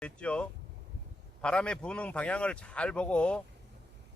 됐죠? 바람의 부는 방향을 잘 보고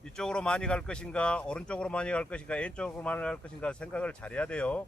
이쪽으로 많이 갈 것인가 오른쪽으로 많이 갈 것인가 왼쪽으로 많이 갈 것인가 생각을 잘 해야 돼요.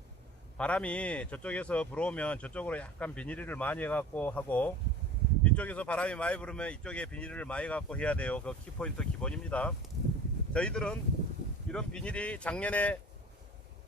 바람이 저쪽에서 불어오면 저쪽으로 약간 비닐을 많이 해갖고 하고, 이쪽에서 바람이 많이 불으면 이쪽에 비닐을 많이 갖고 해야 돼요. 그 키포인트 기본입니다. 저희들은 이런 비닐이 작년에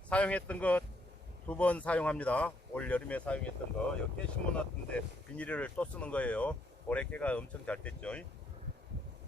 사용했던 것 2번 사용합니다. 올 여름에 사용했던 거 이렇게 심어놨던데 비닐을 또 쓰는 거예요. 올해 깨가 엄청 잘 됐죠.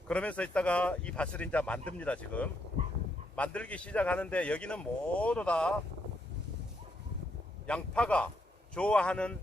그러면서 있다가 이 밭을 이제 만듭니다. 지금 만들기 시작하는데 여기는 모두 다 양파가 좋아하는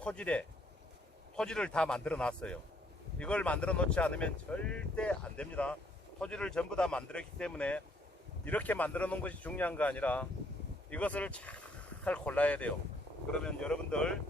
토지를 다 만들어 놨어요. 이걸 만들어 놓지 않으면 절대 안 됩니다. 토지를 전부 다 만들었기 때문에 이렇게 만들어 놓은 것이 중요한 거 아니라 이것을 잘 골라야 돼요. 그러면 여러분들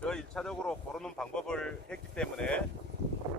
저 1차적으로 고르는 방법을 했기 때문에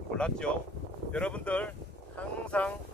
골랐죠. 여러분들 항상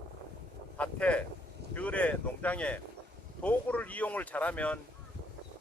밭에, 들에, 농장에 도구를 이용을 잘하면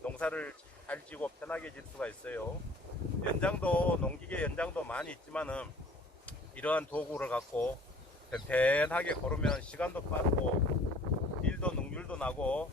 농사를 잘 지고 편하게 질 수가 있어요. 연장도, 농기계 연장도 많이 있지만은 이러한 도구를 갖고 편편하게 고르면 시간도 빠르고 일도 능률도 나고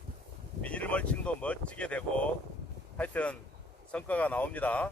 비닐 멀칭도 멋지게 되고 하여튼 성과가 나옵니다.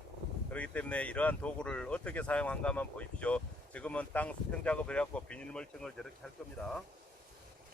그렇기 때문에 이러한 도구를 어떻게 사용한가 한번 보십시오. 지금은 땅 수평 작업을 해갖고 비닐 멀칭을 저렇게 할 겁니다.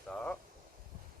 자,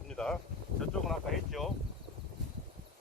입니다. 저쪽은 아까 했죠.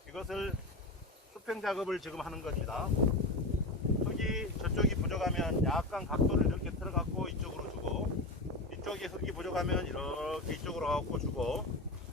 이것을 수평 작업을 지금 하는 겁니다. 흙이 저쪽이 부족하면 약간 각도를 이렇게 틀어갖고 이쪽으로 주고, 이쪽에 흙이 부족하면 이렇게 이쪽으로 갖고 주고,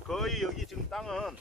거의 여기 지금 땅은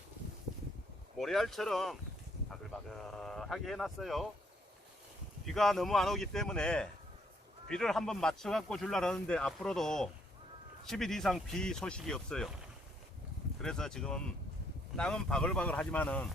모래알처럼 바글바글하게 해놨어요. 비가 너무 안 오기 때문에 비를 한번 맞춰 갖고 주려고 하는데 앞으로도 10일 이상 비 소식이 없어요. 그래서 지금 땅은 바글바글 하지만은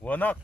워낙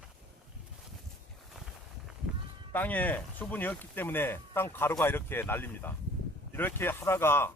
땅에 수분이 없기 때문에 땅 가루가 이렇게 날립니다. 이렇게 하다가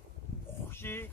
혹시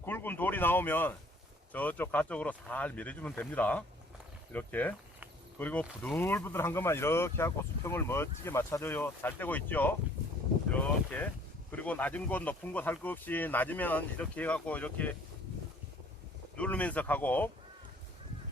굵은 돌이 나오면 저쪽 가쪽으로 살 밀어주면 됩니다. 이렇게. 그리고 부들부들한 것만 이렇게 하고 수평을 멋지게 맞춰줘요. 잘 되고 있죠. 이렇게. 그리고 낮은 곳 높은 곳 할 것 없이 낮으면 이렇게 해갖고 이렇게 누르면서 가고,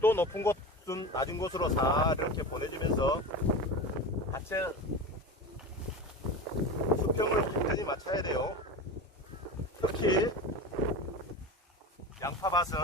또 높은 곳은 낮은 곳으로 살 이렇게 보내주면서 자체 수평을 완전히 맞춰야 돼요. 특히 양파밭은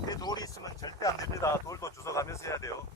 밑에 돌이 있으면 절대 안 됩니다. 돌도 주워가면서 해야 돼요.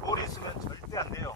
돌이 있으면 절대 안 돼요.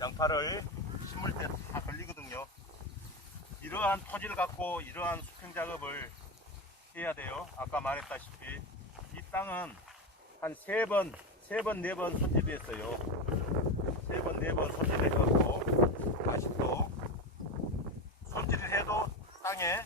양파를 심을 때 다 걸리거든요. 이러한 토지를 갖고 이러한 수평 작업을 해야 돼요. 아까 말했다시피 이 땅은 한 3번, 4번 손질을 했어요. 3번, 4번 손질을 해갖고 아직도 손질을 해도 땅에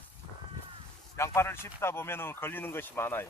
양파를 심다 보면은 걸리는 것이 많아요.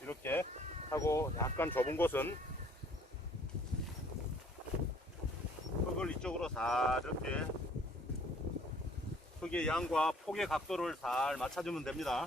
이렇게 하고 약간 좁은 곳은 흙을 이쪽으로 살 이렇게 흙의 양과 폭의 각도를 잘 맞춰주면 됩니다.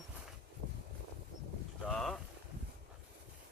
자,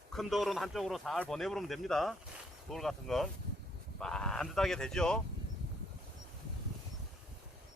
큰 돌은 한쪽으로 잘 보내버리면 됩니다. 돌 같은 건 반듯하게 되죠.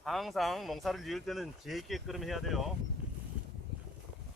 항상 농사를 지을 때는 제게끔 해야 돼요.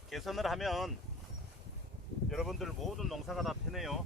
개선을 하면 여러분들 모든 농사가 다 편해요.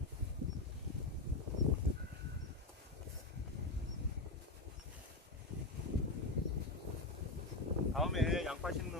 다음에 양파 심는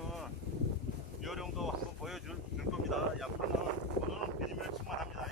요령도 한번 보여줄 겁니다. 양파는 오늘은 비닐멸치만 합니다.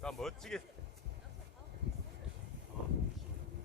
자, 멋지게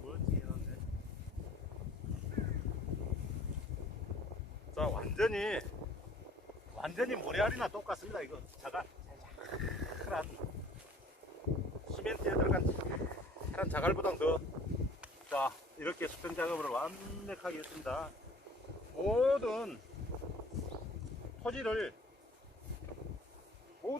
멋지게 해놨네. 자, 완전히 모래알이나 똑같습니다. 이거 자갈한 시멘트에 들어간 자갈한 자갈보다 더. 자, 이렇게 수평 작업을 완벽하게 했습니다. 모든 토지를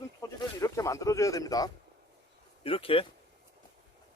모든 토지를 이렇게 만들어줘야 됩니다. 이렇게.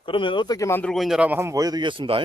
그러면 어떻게 만들고 있냐라면 한번 보여드리겠습니다.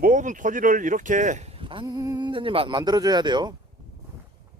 모든 토지를 이렇게 완전히 만들어줘야 돼요.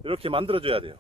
이렇게 만들어줘야 돼요.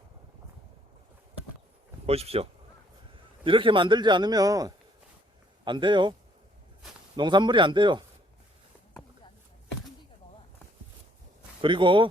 보십시오. 이렇게 만들지 않으면 안 돼요. 농산물이 안 돼요. 그리고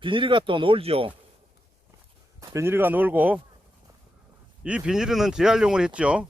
비닐이가 또 놀죠. 비닐이가 놀고, 이 비닐은 재활용을 했죠.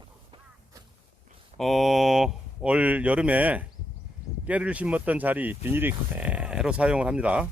올 여름에 깨를 심었던 자리 비닐이 그대로 사용을 합니다.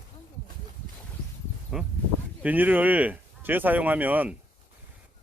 비닐을 재사용하면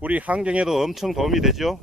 우리 환경에도 엄청 도움이 되죠.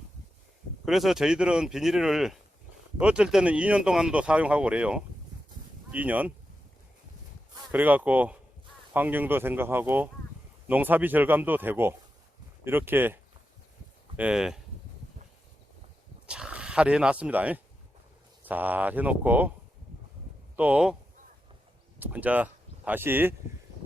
그래서 저희들은 비닐을 어쩔 때는 2년 동안도 사용하고 그래요. 2년. 그래갖고 환경도 생각하고 농사비 절감도 되고 이렇게 잘 해놨습니다. 잘 해놓고 또 이제 다시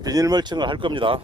비닐 멀칭을 할 겁니다.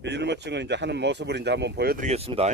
비닐 멀칭을 이제 하는 모습을 이제 한번 보여드리겠습니다.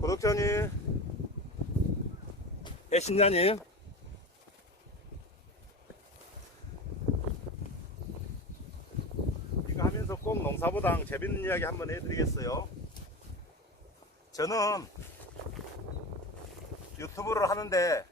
구독자님, 애신자님, 이거 하면서 꼭 농사보당 재밌는 이야기 한번 해드리겠어요. 저는 유튜브를 하는데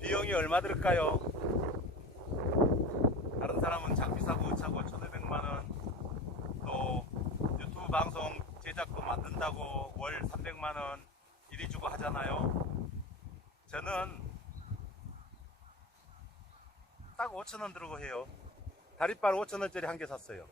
비용이 얼마 들을까요? 다른 사람은 장비 사고 차고 1,500만원, 또 유튜브 방송 제작도 만든다고 월 300만원 이리 주고 하잖아요. 저는 딱 5,000원 들고 해요. 다리빨 5,000원짜리 한 개 샀어요.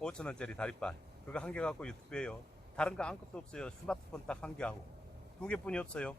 5,000원짜리 다리빨 그거 한 개 갖고 유튜브에요. 다른 거 아무것도 없어요. 스마트폰 딱 한 개 하고 2개뿐이 없어요.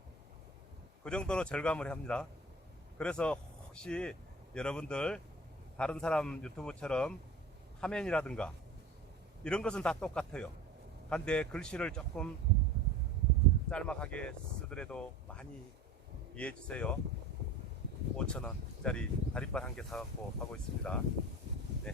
그 정도로 절감을 합니다. 그래서 혹시 여러분들 다른 사람 유튜브처럼 화면이라든가 이런 것은 다 똑같아요. 근데 글씨를 조금 짤막하게 쓰더라도 많이 이해해 주세요. 5,000원짜리 다리빨 한 개 사갖고 하고 있습니다. 네.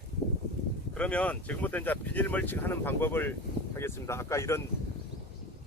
그러면 지금부터 이제 비닐 멀칭 하는 방법을 하겠습니다. 아까 이런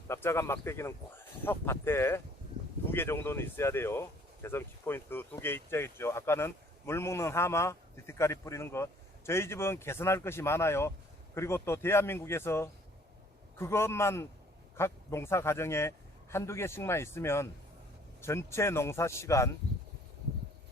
납작한 막대기는 꼭 밭에 2개 정도는 있어야 돼요. 개선 키포인트 2개 있죠. 아까는 물 먹는 하마, 디티까리 뿌리는 것. 저희 집은 개선할 것이 많아요. 그리고 또 대한민국에서 그것만 각 농사 가정에 한두 개씩만 있으면 전체 농사 시간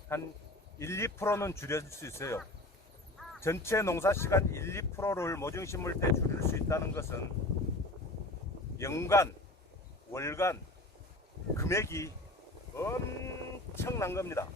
한 1, 2%는 줄여줄 수 있어요. 전체 농사 시간 1, 2%를 모종식물 때 줄일 수 있다는 것은 연간, 월간 금액이 엄청난 겁니다.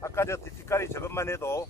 아까 저 디티까리 저것만 해도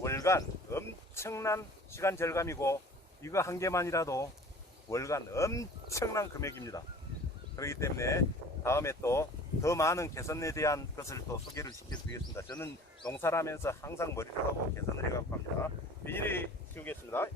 월간 엄청난 시간 절감이고 이거 한 개만이라도 월간 엄청난 금액입니다. 그렇기 때문에 다음에 또 더 많은 개선에 대한 것을 또 소개를 시켜드리겠습니다. 저는 농사를 하면서 항상 머리를 하고 개선을 해갖고 합니다. 비닐이 씌우겠습니다.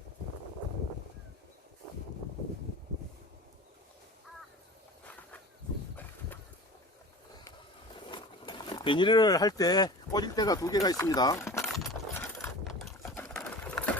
비닐을 할 때 꽂을 때가 2개가 있습니다.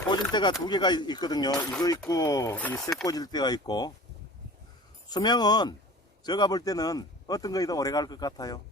꽂을 때가 2개가 있거든요. 이거 있고 이 쇠 꽂을 때가 있고, 수명은 제가 볼 때는 어떤 거에도 오래 갈 것 같아요.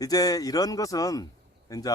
이제 이런 것은 이제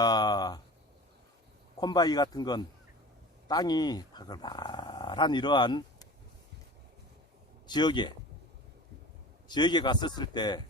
콤바이 같은 건 땅이 바글바글한 이러한 지역에 갔었을 때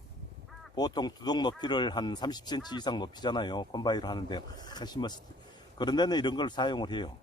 보통 두동 높이를 한 30cm 이상 높이잖아요. 콤바이로 하는데 심었을 때. 그런 데는 이런 걸 사용을 해요.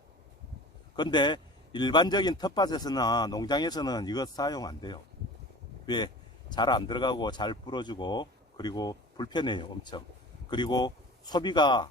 근데 일반적인 텃밭에서나 농장에서는 이거 사용 안 돼요. 왜? 잘 안 들어가고 잘 부러지고 그리고 불편해요, 엄청. 그리고 소비가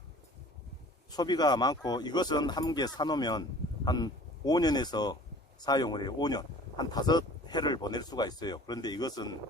많고, 이것은 한 개 사놓으면 한 5년에서 사용을 해요. 5년. 한 5해를 보낼 수가 있어요. 그런데 이것은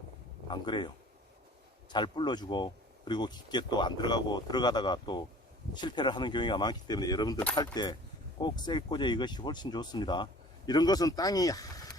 안 그래요. 잘 불러주고, 그리고 깊게 또 안 들어가고, 들어가다가 또 실패를 하는 경우가 많기 때문에 여러분들 탈 때 꼭 셀꽂이 이것이 훨씬 좋습니다. 이런 것은 땅이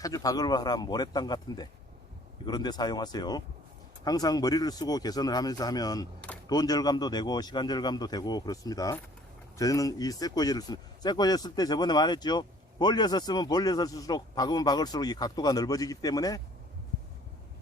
아주 바글바글한 모래땅 같은데 그런 데 사용하세요. 항상 머리를 쓰고 개선을 하면서 하면 돈 절감도 되고 시간 절감도 되고 그렇습니다. 저는 이 쇠꽂이를 씁니다. 쇠꽂이 쓸 때 저번에 말했죠. 벌려서 쓰면 벌려서 쓸수록 박으면 박을수록 이 각도가 넓어지기 때문에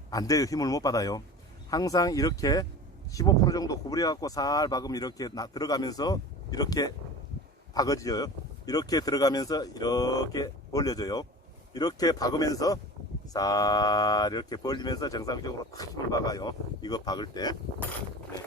안 돼요. 힘을 못 받아요. 항상 이렇게 15% 정도 구부려 갖고 살 박으면 이렇게 들어가면서 이렇게 박아져요. 이렇게 들어가면서 이렇게 벌려져요. 이렇게 박으면서 살 이렇게 벌리면서 정상적으로 탁 힘을 박아요. 이거 박을 때. 네.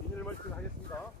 비닐 멀칭 하겠습니다.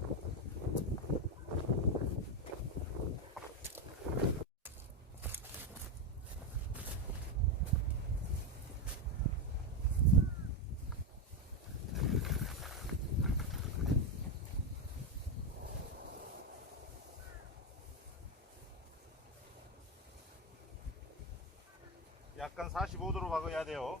약간 45도로 박아야 돼요.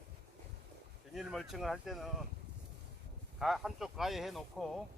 비닐 멀칭을 할 때는 한쪽 가에 해 놓고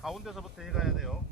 가운데서부터 해 가야 돼요.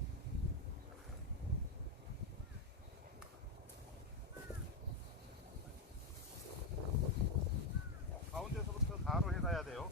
가운데서부터 가로 해 가야 돼요.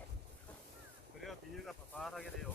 그래야 비닐가 바바하게 돼요.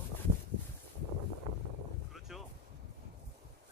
그렇죠.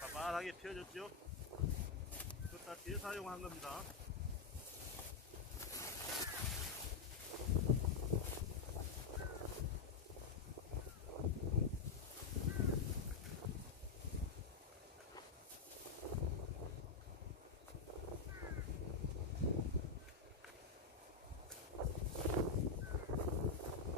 바바하게 펴졌죠. 다 재사용한 겁니다.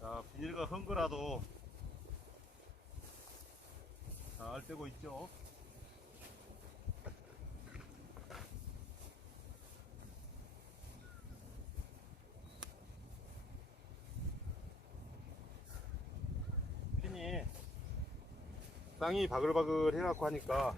자, 비닐가 헌 거라도 잘 떼고 있죠. 핀이 땅이 바글바글 해갖고 하니까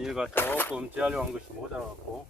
비닐가 조금 재활용한 것이 모자라갖고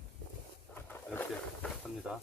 이렇게 합니다.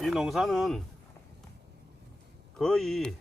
이 농사는 거의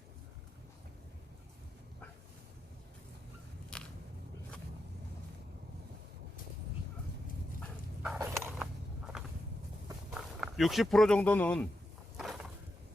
60% 정도는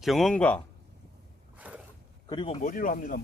경험과 그리고 머리로 합니다.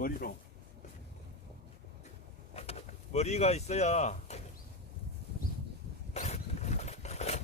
머리가 있어야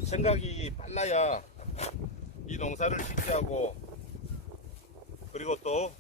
생각이 빨라야 이 농사를 쉽게 하고, 그리고 또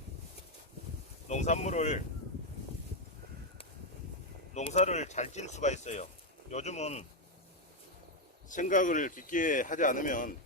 농사를 잘 질 수가 있어요. 요즘은 생각을 깊게 하지 않으면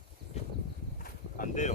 안 돼요.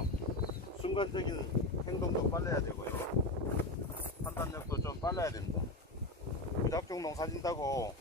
순간적인 행동도 빨라야 되고요. 판단력도 좀 빨라야 됩니다. 무작정 농사 진다고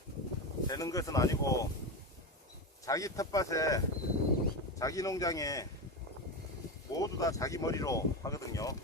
되는 것은 아니고, 자기 텃밭에, 자기 농장에 모두 다 자기 머리로 하거든요.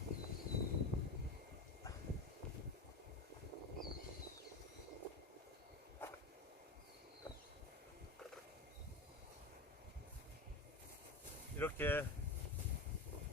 이렇게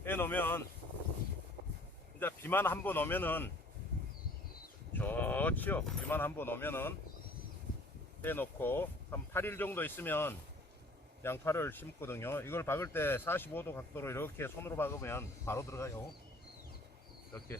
해놓으면, 이제 비만 한번 오면은 좋지요. 비만 한번 오면은 해놓고 한 8일 정도 있으면 양파를 심거든요. 이걸 박을 때 45도 각도로 이렇게 손으로 박으면 바로 들어가요. 이렇게.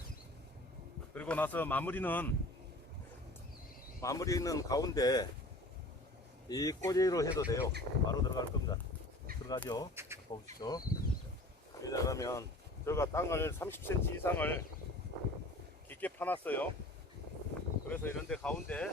그리고 나서 마무리는 가운데 이 꼬리로 해도 돼요. 바로 들어갈 겁니다. 들어가죠. 보시죠. 왜냐하면 제가 땅을 30cm 이상을 깊게 파놨어요. 그래서 이런데 가운데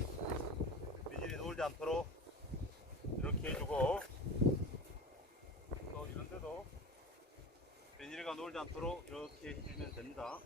비닐이 놀지 않도록 이렇게 해주고, 또 이런데도 비닐이가 놀지 않도록 이렇게 해주면 됩니다.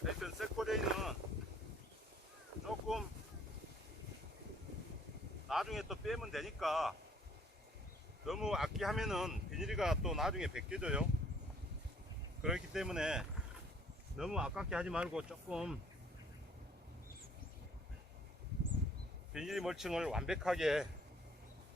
하여튼 쇠꼬대는 조금 나중에 또 빼면 되니까, 너무 아끼하면은 비닐이가 또 나중에 벗겨져요. 그렇기 때문에 너무 아깝게 하지 말고 조금 비닐 멀칭을 완벽하게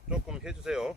조금 해주세요.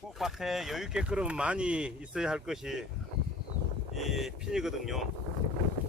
꼭 밭에 여유있게 끓으면 많이 있어야 할 것이 이 핀이거든요.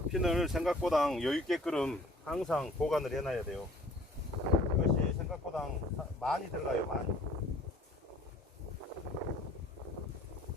핀을 생각보다 여유있게 끓음 항상 보관을 해놔야 돼요. 이것이 생각보다 많이 들어가요. 많이.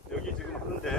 여기 지금 하는데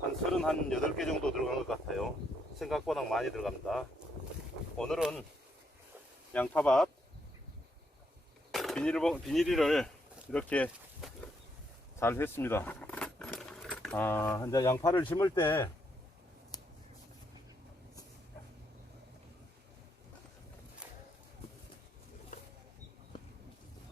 한 38개 정도 들어간 것 같아요. 생각보다 많이 들어갑니다. 오늘은 양파밭 비닐을 이렇게 잘 했습니다. 이제 양파를 심을 때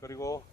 그리고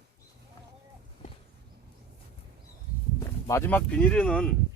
마지막 비닐은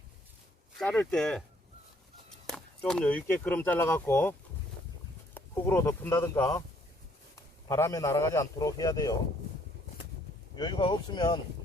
자를 때 좀 여유있게 그럼 잘라갖고 흙으로 덮은다든가 바람에 날아가지 않도록 해야 돼요. 여유가 없으면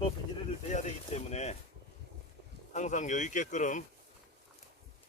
또 비닐을 떼야 되기 때문에 항상 여유있게 끓음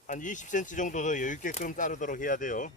한 20cm 정도 더 여유있게 끓음 자르도록 해야 돼요.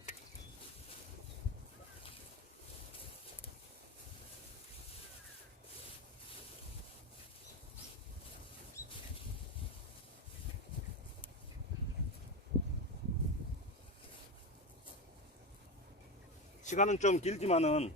시간은 좀 길지만은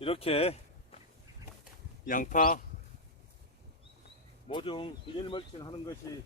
이렇게 양파 모종 비닐 멀칭 하는 것이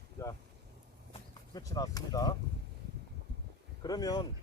끝이 났습니다. 그러면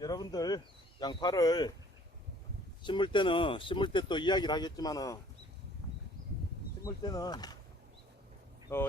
여러분들 양파를 심을 때 또 이야기를 하겠지만은, 심을 때는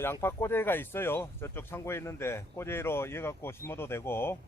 양파 꼬재가 있어요. 저쪽 창고에 있는데 꼬재로 이어갖고 심어도 되고,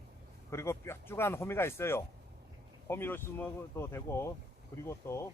그리고 뾰족한 호미가 있어요. 호미로 심어도 되고, 그리고 또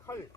칼,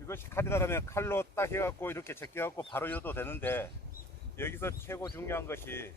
이것이 칼이라면 칼로 딱 해갖고 이렇게 제껴갖고 바로 넣어도 되는데, 여기서 최고 중요한 것이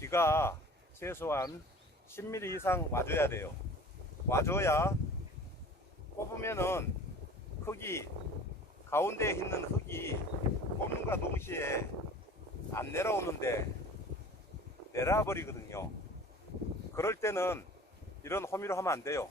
비가 최소한 10mm 이상 와줘야 돼요. 와줘야 꼽으면은 흙이, 가운데에 있는 흙이 꼽는과 동시에 안 내려오는데 내려와 버리거든요. 그럴 때는 이런 호미로 하면 안 돼요.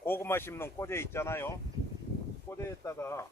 고구마 심는 꼬재 있잖아요. 꼬재에다가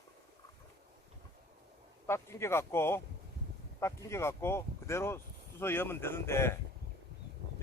딱 낑겨 갖고 그대로 수서 여면 되는데,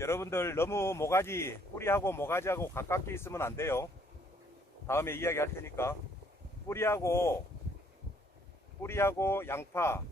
여러분들 너무 모가지, 뿌리하고 모가지하고 가깝게 있으면 안 돼요. 다음에 이야기 할 테니까. 뿌리하고 양파,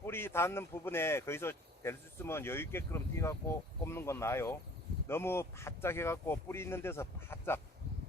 뿌리 닿는 부분에 거기서 될 수 있으면 여유있게끔 띄갖고 꼽는 건 나아요. 너무 바짝 해갖고 뿌리 있는 데서 바짝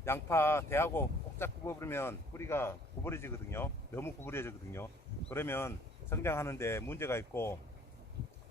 양파 대하고 꼭딱 굽어버리면 뿌리가 구부러지거든요. 너무 구부러지거든요. 그러면 성장하는데 문제가 있고,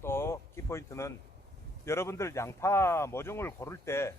또 키포인트는 여러분들 양파 모종을 고를 때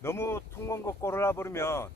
너무 퉁은 거 고르라 버리면,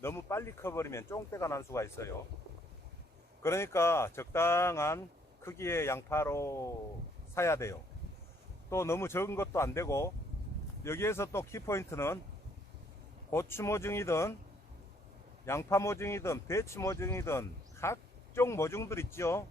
너무 빨리 커버리면 쫑대가 날 수가 있어요. 그러니까 적당한 크기의 양파로 사야 돼요. 또 너무 적은 것도 안 되고, 여기에서 또 키포인트는 고추 모종이든 양파 모종이든 배추 모종이든 각종 모종들 있죠.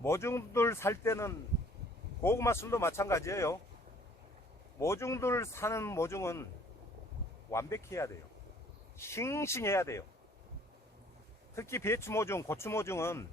모종들 살 때는 고구마 순도 마찬가지예요. 모종들 사는 모종은 완벽해야 돼요. 싱싱해야 돼요. 특히 배추 모종, 고추 모종은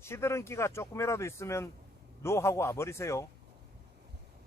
시드름기가 조금이라도 있으면 노하고 와버리세요.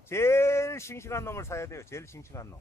제일 싱싱한 놈을 사야 돼요. 제일 싱싱한 놈.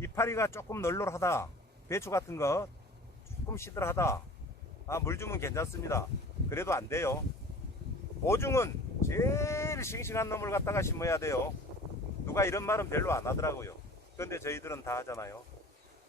이파리가 조금 널널하다, 배추 같은 거 조금 시들하다, 물 주면 괜찮습니다. 그래도 안 돼요. 모종은 제일 싱싱한 놈을 갖다가 심어야 돼요. 누가 이런 말은 별로 안 하더라고요. 그런데 저희들은 다 하잖아요.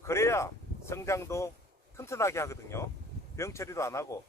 그래야 성장도 튼튼하게 하거든요. 병 처리도 안 하고.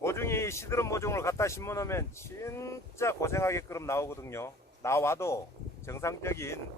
모종이 시드른 모종을 갖다 심어 놓으면 진짜 고생하게끔 나오거든요. 나와도 정상적인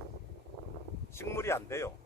식물이 안 돼요.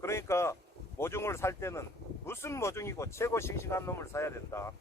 그러니까 모종을 살 때는 무슨 모종이고 최고 싱싱한 놈을 사야 된다.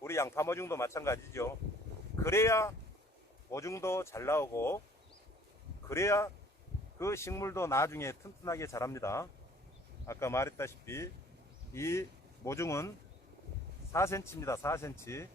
우리 양파 모종도 마찬가지죠. 그래야 모종도 잘 나오고, 그래야 그 식물도 나중에 튼튼하게 자랍니다. 아까 말했다시피 이 모종은 4cm입니다. 4cm.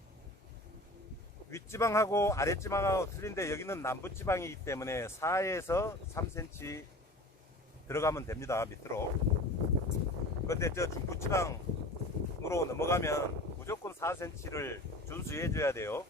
윗지방하고 아랫지방하고 틀린데, 여기는 남부지방이기 때문에 4에서 3cm 들어가면 됩니다. 밑으로. 근데 저 중부지방으로 넘어가면 무조건 4cm를 준수해 줘야 돼요.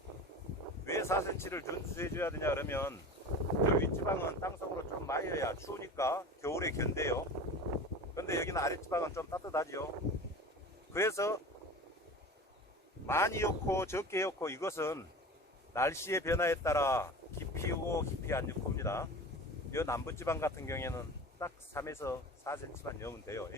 왜 4cm를 준수해 줘야 되냐 그러면, 저 윗지방은 땅속으로 좀 마여야 추우니까 겨울에 견뎌요. 근데 여기는 아랫지방은 좀 따뜻하지요. 그래서 많이 였고 적게 였고, 이것은 날씨의 변화에 따라 깊이 오고 깊이 안 였고입니다. 이 남부지방 같은 경우에는 딱 3에서 4cm만 여면 돼요.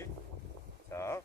자,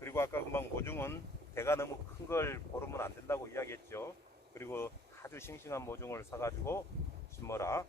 그리고 아까 금방 모종은 대가 너무 큰 걸 고르면 안 된다고 이야기했죠. 그리고 아주 싱싱한 모종을 사가지고 심어라.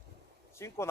심고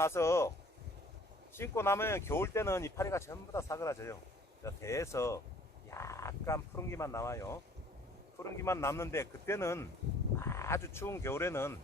나면 겨울 때는 이파리가 전부 다 사그라져요. 대에서 약간 푸른기만 남아요. 푸른기만 남는데, 그때는 아주 추운 겨울에는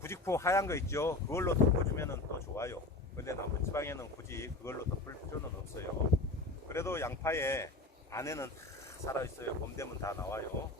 부직포 하얀 거 있죠. 그걸로 덮어주면 더 좋아요. 근데 남부지방에는 굳이 그걸로 덮을 필요는 없어요. 그래도 양파에 안에는 다 살아있어요. 봄 되면 다 나와요.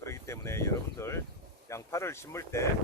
그렇기 때문에 여러분들 양파를 심을 때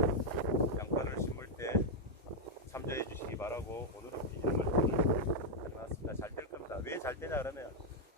참조해 주시기 바라고, 오늘은 비닐을 해놨습니다. 잘 될 겁니다. 왜 잘 되냐 그러면,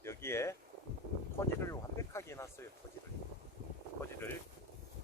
여기에 토지를 완벽하게 해놨어요. 토지를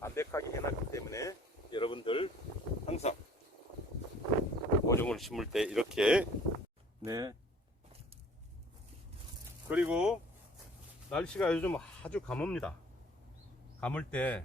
완벽하게 해놨기 때문에 여러분들 항상 모종을 심을 때 이렇게. 네. 그리고 날씨가 요즘 아주 가뭅니다. 가물 때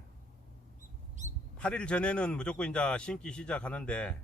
8일 전에는 무조건 이제 심기 시작하는데,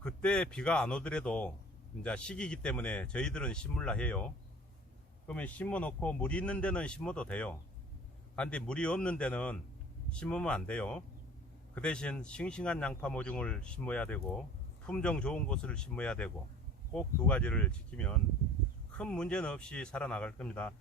그때 비가 안 오더라도 이제 시기이기 때문에 저희들은 심을라 해요. 그러면 심어 놓고 물이 있는 데는 심어도 돼요. 근데 물이 없는 데는 심으면 안 돼요. 그 대신 싱싱한 양파 모종을 심어야 되고 품종 좋은 곳을 심어야 되고 꼭 두 가지를 지키면 큰 문제는 없이 살아나갈 겁니다.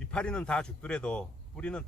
이파리는 다 죽더라도 뿌리는 다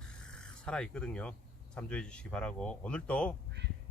살아 있거든요. 참조해 주시기 바라고, 오늘도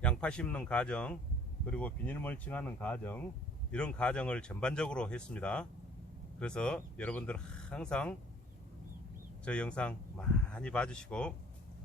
양파 심는 과정 그리고 비닐 멀칭하는 과정, 이런 과정을 전반적으로 했습니다. 그래서 여러분들 항상 저 영상 많이 봐주시고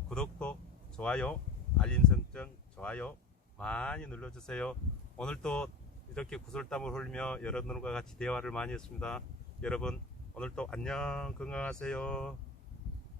구독도 좋아요 알림 설정 좋아요 많이 눌러주세요. 오늘도 이렇게 구슬땀을 흘리며 여러분들과 같이 대화를 많이 했습니다. 여러분 오늘도 안녕, 건강하세요.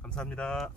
감사합니다.